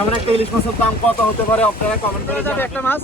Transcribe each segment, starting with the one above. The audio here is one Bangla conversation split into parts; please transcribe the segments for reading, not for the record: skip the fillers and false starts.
এমন একটা ইলিশ মাছের দাম কত হতে পারে আপনারা কমেন্ট করে জানাবেন। একটা মাছ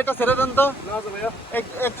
এটা ছেড়ে দেন তো, একটু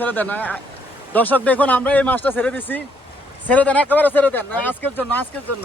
ছেড়ে দেন। দর্শক দেখুন, আমরা এই মাছটা ছেড়ে দিছি, ছেড়ে দেন, একেবারে ছেড়ে দেন, আজকের জন্য।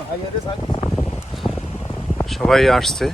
সবাই আসছে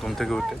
ঘুম থেকে উঠে।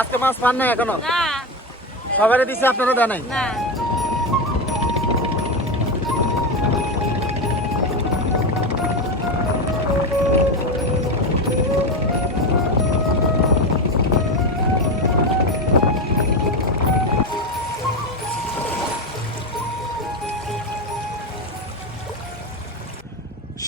আজকে মাছ পান নাই এখনো? সবাই দিছে, আপনারা দেন নাই?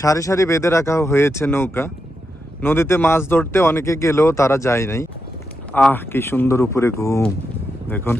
সারি সারি বেঁধে রাখা হয়েছে নৌকা। নদীতে মাছ ধরতে অনেকে গেলেও তারা যায় নাই। আহ, কি সুন্দর উপরে ঘুম দেখুন।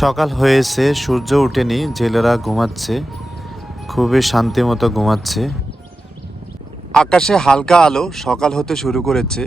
সকাল হয়েছে, সূর্য উঠেনি, জেলেরা ঘুমাচ্ছে, খুবই শান্তি মতো ঘুমাচ্ছে। আকাশে হালকা আলো সকাল হতে শুরু করেছে,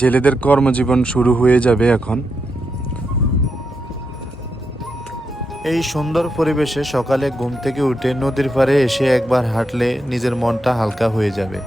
জেলেদের কর্মজীবন শুরু হয়ে যাবে এখন। এই সুন্দর পরিবেশে সকালে ঘুম থেকে উঠে নদীর পাড়ে এসে একবার হাঁটলে নিজের মনটা হালকা হয়ে যাবে।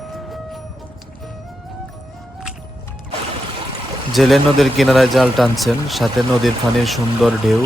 জেলে নদীর কিনারায় জাল টানছেন, সাথে নদীর পানির সুন্দর ঢেউ।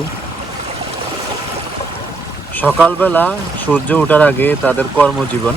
সকালবেলা সূর্য ওঠার আগে তাদের কর্মজীবন।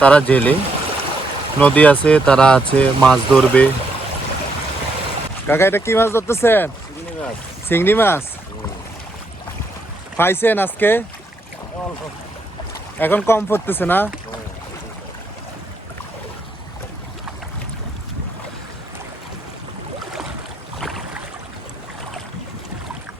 তারা জেলে, নদী আছে, তারা আছে, মাছ ধরবে। কাকা, এটা কি মাছ ধরতেছেন? চিংড়ি মাছ পাইছেন আজকে? এখন কম পড়তেছে না?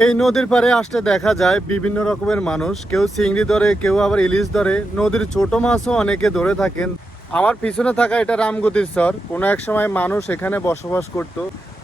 এই নদীর পাড়ে আসলে দেখা যায় বিভিন্ন রকমের মানুষ, কেউ চিংড়ি ধরে, কেউ আবার ইলিশ ধরে, নদীর ছোট মাছও অনেকে ধরে থাকেন। আমার পিছনে থাকা এটা রামগতির চর। কোনো এক সময় মানুষ এখানে বসবাস করত।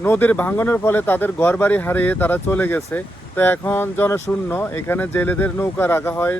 নদীর ভাঙনের ফলে তাদের ঘরবাড়ি হারিয়ে তারা চলে গেছে, তো এখন জনশূন্য। এখানে জেলেদের নৌকা রাখা হয়,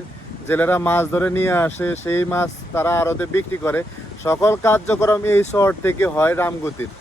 জেলেরা মাছ ধরে নিয়ে আসে, সেই মাছ তারা আড়তে বিক্রি করে। সকল কার্যক্রম এই চর থেকে হয় রামগতির।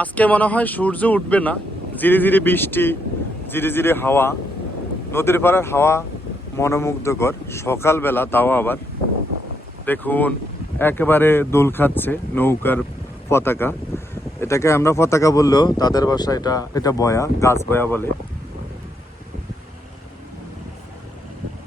আজকে মনে হয় সূর্য উঠবে না, ধীরে ধীরে বৃষ্টি, ধীরে ধীরে হাওয়া। নদীর পাড়ের হাওয়া মনোমুগ্ধকর, সকালবেলা তাও আবার। দেখুন, একেবারে দোল খাচ্ছে নৌকার পতাকা। এটাকে আমরা পতাকা বললেও তাদের ভাষায় এটা বয়া, গাছ বয়া বলে।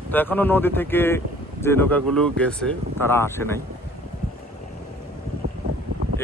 তো এখনো নদী থেকে যে নৌকাগুলো গেছে তারা আসে নাই,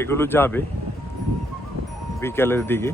এগুলো যাবে বিকালের দিকে।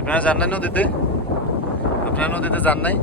আপনারা যান নাই নদীতে? আপনারা নদীতে যান নাই?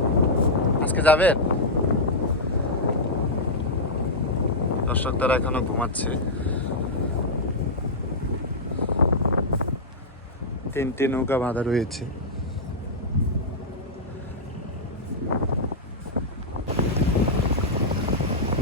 আজকে যাবেন? দর্শক তারা এখনো ঘুমাচ্ছে। 3টি নৌকা বাঁধা রয়েছে।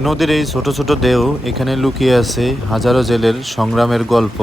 নদীর এই ছোট ছোট ঢেউ, এখানে লুকিয়ে আছে হাজারো জেলের সংগ্রামের গল্প।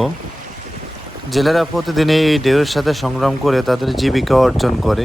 জেলেরা প্রতিদিন এই ঢেউয়ের সাথে সংগ্রাম করে তাদের জীবিকা অর্জন করে।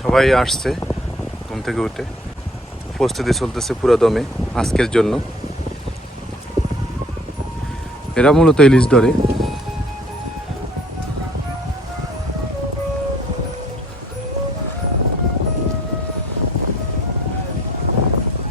সবাই আসছে ঘুম থেকে উঠে, প্রস্তুতি চলতেছে পুরো দমে আজকের জন্য। এরা মূলত ইলিশ ধরে।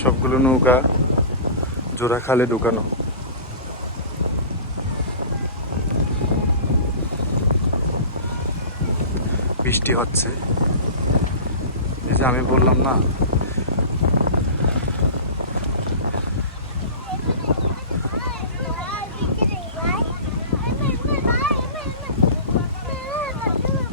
সবগুলো নৌকা জোড়া খালে ঢুকানো। বৃষ্টি হচ্ছে, এই যে আমি বললাম না,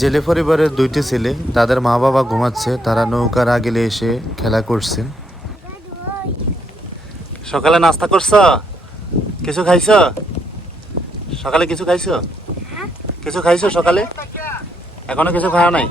জেলে পরিবারের 2টি ছেলে, তাদের মা বাবা ঘুমাচ্ছে, তারা নৌকার আগেলে এসে খেলা করছে। সকালে নাস্তা করছো? কিছু খাইছো? সকালে কিছু খাইছো? কিছু খাইছো সকালে? এখনো কিছু খাওয়া নাই?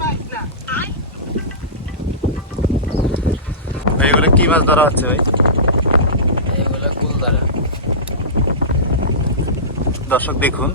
এইগুলো কি মাছ ধরা হচ্ছে ভাই? এইগুলো কুলদারা। দর্শক দেখুন,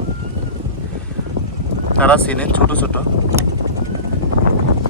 তারা চিনে ছোট ছোট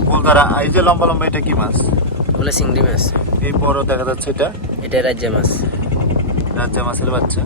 কুলতারা। এই যে লম্বা লম্বা, এটা কি মাছ? বলে চিংড়ি মাছ। এই বড় দেখা যাচ্ছে, এটা রাজ্জা মাছ। রাজ্জা মাছের বাচ্চা।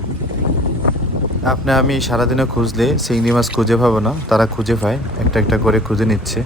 আপনি আমি সারাদিনে খুঁজলে চিংড়ি মাছ খুঁজে পাবো না, তারা খুঁজে পায়, একটা একটা করে খুঁজে নিচ্ছে।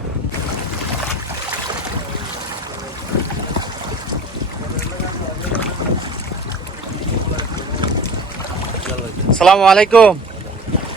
আসসালামু আলাইকুম,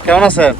কেমন আছেন?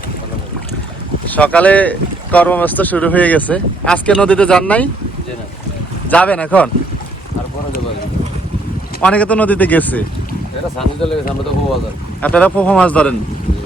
সকালে কর্মব্যস্ত শুরু হয়ে গেছে। আজকে নদীতে যান নাই? যাবেন এখন? অনেকে তো নদীতে গেছে। আপনারা পোফা মাছ ধরেন,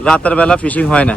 রাতের বেলা ফিশিং হয় না?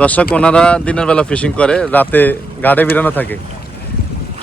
দর্শক, ওনারা দিনের বেলা ফিশিং করে, রাতে ঘাটে বেরোনো থাকে,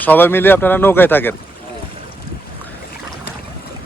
সবাই মিলে আপনারা নৌকায় থাকেন।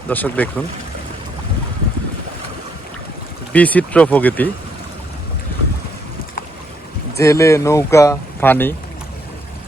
দর্শক দেখুন, বিচিত্র প্রকৃতি, জেলে, নৌকা, পানি।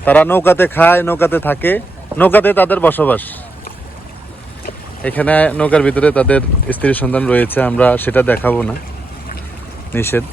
তারা নৌকাতে খায়, নৌকাতে থাকে, নৌকাতে তাদের বসবাস। এখানে নৌকার ভিতরে তাদের স্ত্রী সন্তান রয়েছে, আমরা সেটা দেখাবো না, নিষেধ।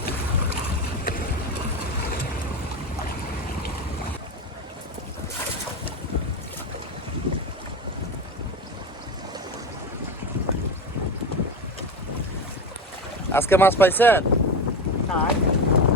আজকে মাছ পাইছেন?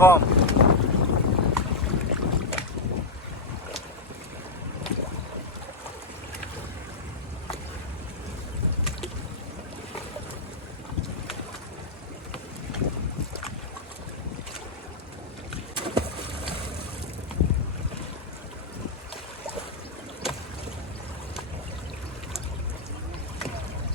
কম।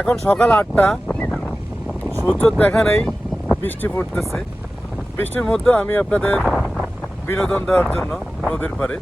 এখন সকাল 8টা, সূর্য দেখা নেই, বৃষ্টি পড়তেছে। বৃষ্টির মধ্যে আমি আপনাদের বিনোদন দেওয়ার জন্য নদীর পাড়ে,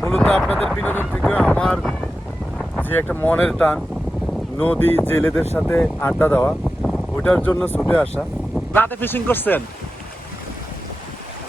মূলত আপনাদের বিনোদন থেকে আমার যে একটা মনের টান, নদী, জেলেদের সাথে আড্ডা দেওয়া, ওইটার জন্য ছুটে আসা। রাতে ফিশিং করছেন?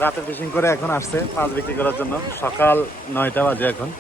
রাতে ফিশিং করে এখন আসছে মাছ বিক্রি করার জন্য। সকাল 9টা বাজে এখন।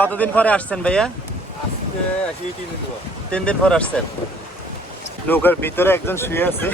কতদিন পরে আসছেন ভাইয়া? 3 দিন পর আসছেন। নৌকার ভিতরে একজন শুয়ে আছে।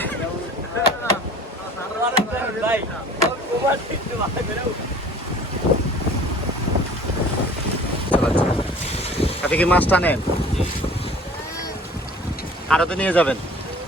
আপনি কি মাছ টানেন? আরো তো নিয়ে যাবেন?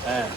হ্যাঁ।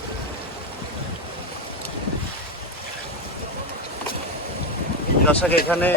দর্শক, এখানে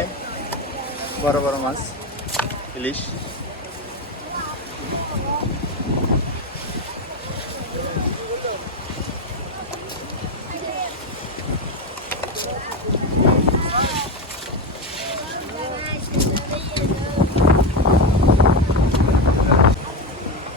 বড় বড় মাছ, ইলিশ।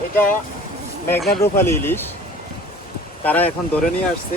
এটা মেঘনার রূপালী ইলিশ, তারা এখন ধরে নিয়ে আসছে,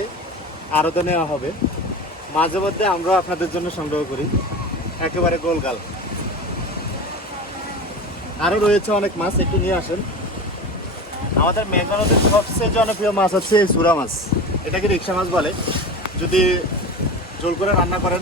আরো তো নেওয়া হবে। মাঝে মধ্যে আমরা আপনাদের জন্য সংগ্রহ করি, একেবারে গোলগাল। আরো রয়েছে অনেক মাছ, একটু নিয়ে আসেন। আমাদের মেঘনা নদীর সবচেয়ে জনপ্রিয় মাছ হচ্ছে এই চূড়া মাছ। এটাকে রিক্সা মাছ বলে। যদি জোল করে রান্না করেন,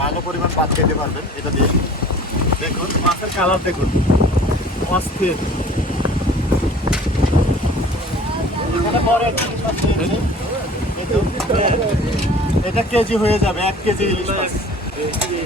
ভালো পরিমাণ ভাত খেতে পারবেন এটা দিয়ে। দেখুন মাছের কালার দেখুন, অস্থির। এখানে বড় একটা ইলিশ মাছ রয়েছে। এটা কেজি হয়ে যাবে, 1 কেজি ইলিশ মাছ।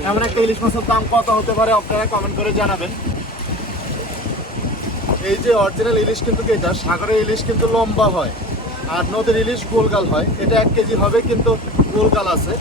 এমন একটা ইলিশ মাছের দাম কত হতে পারে আপনারা কমেন্ট করে জানাবেন। এই যে অরিজিনাল ইলিশ কিন্তু এটা, সাগরের ইলিশ কিন্তু লম্বা হয়, আর নদীর ইলিশ গোলগাল হয়। এটা 1 কেজি হবে, কিন্তু গোলগাল আছে,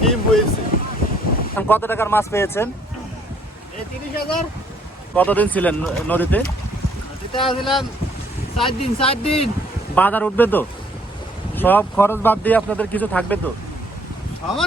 ডিম হয়েছে। কত টাকার মাছ পেয়েছেন? 30,000। কতদিন ছিলেন নদীতে? এটা আসলাম 4 দিন বাজার উঠবে তো, সব খরচ বাদ দিয়ে আপনাদের কিছু থাকবে তো?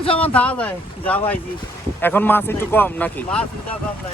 সমান থাকা যায়, যা পাইছি। এখন মাছ একটু কম নাকি? মাছ কম না,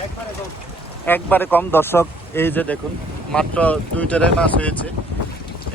একবারে কম। দর্শক এই যে দেখুন, মাত্র 2 টেরাই মাছ হয়েছে।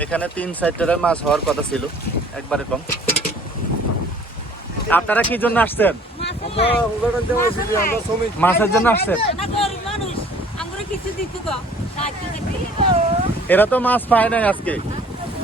এখানে 3-4 টেরাই মাছ হওয়ার কথা ছিল, একবারে কম। আপনারা কি জন্য আসছেন? মাছের জন্য আসছেন? এরা তো মাছ পায় নাই আজকে।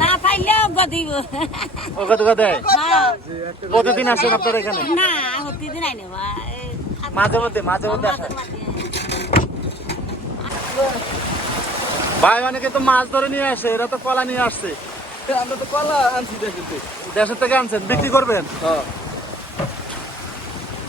না পাইলে ওগো দিব। ওকে তোকে দেয়? কতদিন আসেন আপনারা এখানে? না প্রতিদিন আইনে মাঝে মধ্যে আসেন? ভাই অনেকে তো মাছ ধরে নিয়ে আসে, এরা তো কলা নিয়ে আসছে। আমরা তো কলা আনছি দেশের থেকে আনছেন, বিক্রি করবেন?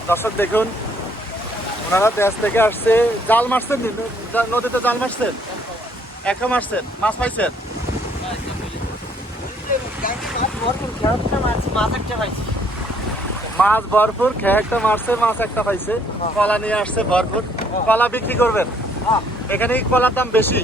দর্শক দেখুন, ওনারা দেশ থেকে আসছে। জাল মারছেন, নদীতে জাল মারছেন, একা মারছেন, মাছ পাইছেন? মাছ ভরপুর, খেয়ে একটা মারছে, মাছ একটা পাইছে। কলা নিয়ে আসছে ভরপুর, কলা বিক্রি করবেন? এখানে কি কলার দাম বেশি?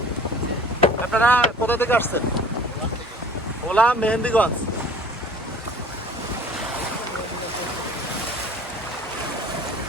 আপনারা কোথা থেকে আসছেন? ওলা, মেহেন্দিগঞ্জ।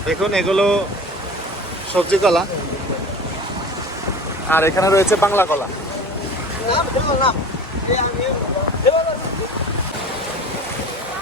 দেখুন এগুলো সবজি কলা, আর এখানে রয়েছে বাংলা কলা।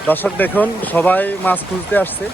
দর্শক দেখুন, সবাই মাছ খুঁজতে আসছে।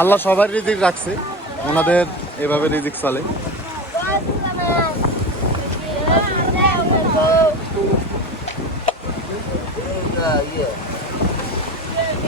আল্লাহ সবার রিজিক রাখছে, ওনাদের এভাবে রিজিক চলে।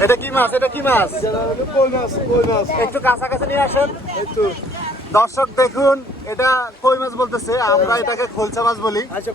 এটা কি মাছ? একটু কাছাকাছি নিয়ে আসেন। দর্শক দেখুন, এটা কই মাছ বলতেছে, আমরা এটাকে খোলসা মাছ বলি। আচ্ছা,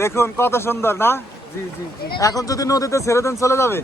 দেখুন কত সুন্দর না? এখন যদি নদীতে ছেড়ে দেন চলে যাবে?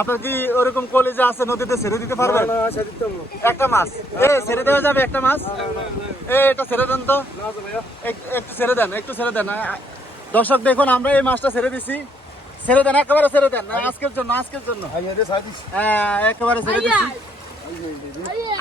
আপনার কি ওরকম কলেজে আছে, নদীতে ছেড়ে দিতে পারবেন? একটা মাছ ছেড়ে দেওয়া যাবে? একটা মাছ এটা ছেড়ে দেন তো, একটু ছেড়ে দেন। দর্শক দেখুন, আমরা এই মাছটা ছেড়ে দিছি। ছেড়ে দেন, একেবারে ছেড়ে দেন। আজকের জন্য হ্যাঁ, একেবারে ছেড়ে দিছি।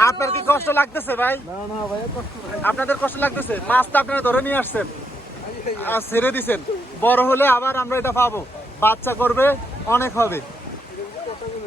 আপনার কি কষ্ট লাগতেছে ভাই? আপনাদের কষ্ট লাগতেছে? মাছটা আপনারা ধরে নিয়ে আসছেন আর ছেড়ে দিছেন। বড় হলে আবার আমরা এটা পাবো, বাচ্চা করবে, অনেক হবে।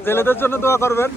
জেলেদের জন্য দোয়া করবেন।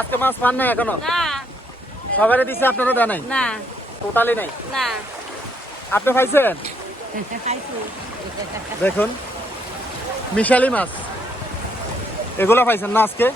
আজকে মাছ পান নাই এখনো? না সবাই দিছে, আপনারা দেন নাই? না টোটালি নাই? না আপনি পাইছেন? দেখুন মিশালি মাছ, এগুলো পাইছেন না আজকে?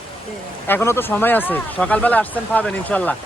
এখনো তো সময় আছে, সকালবেলা আসছেন, পাবেন ইনশাল্লাহ।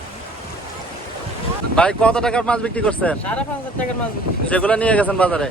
ভাই কত টাকার মাছ বিক্রি করছেন? 5,500 টাকার মাছ। যেগুলো নিয়ে গেছেন বাজারে,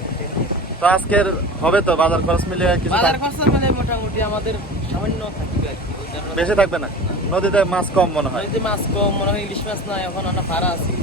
তো আজকের হবে তো বাজার খরচ মিলিয়ে কিছু? বাজার খরচ মানে মোটামুটি আমাদের সামান্য থাকবে আর কি, বেশি থাকবে না? নদীতে মাছ কম মনে হয়। নদীতে মাছ কম মনে হয়, ইলিশ মাছ নাই এখন, আমরা পাড়া আছি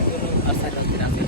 আর 4-5 দিন আছে,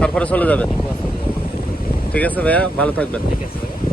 তারপরে চলে যাবেন? ঠিক আছে ভাইয়া, ভালো থাকবেন। ঠিক আছে।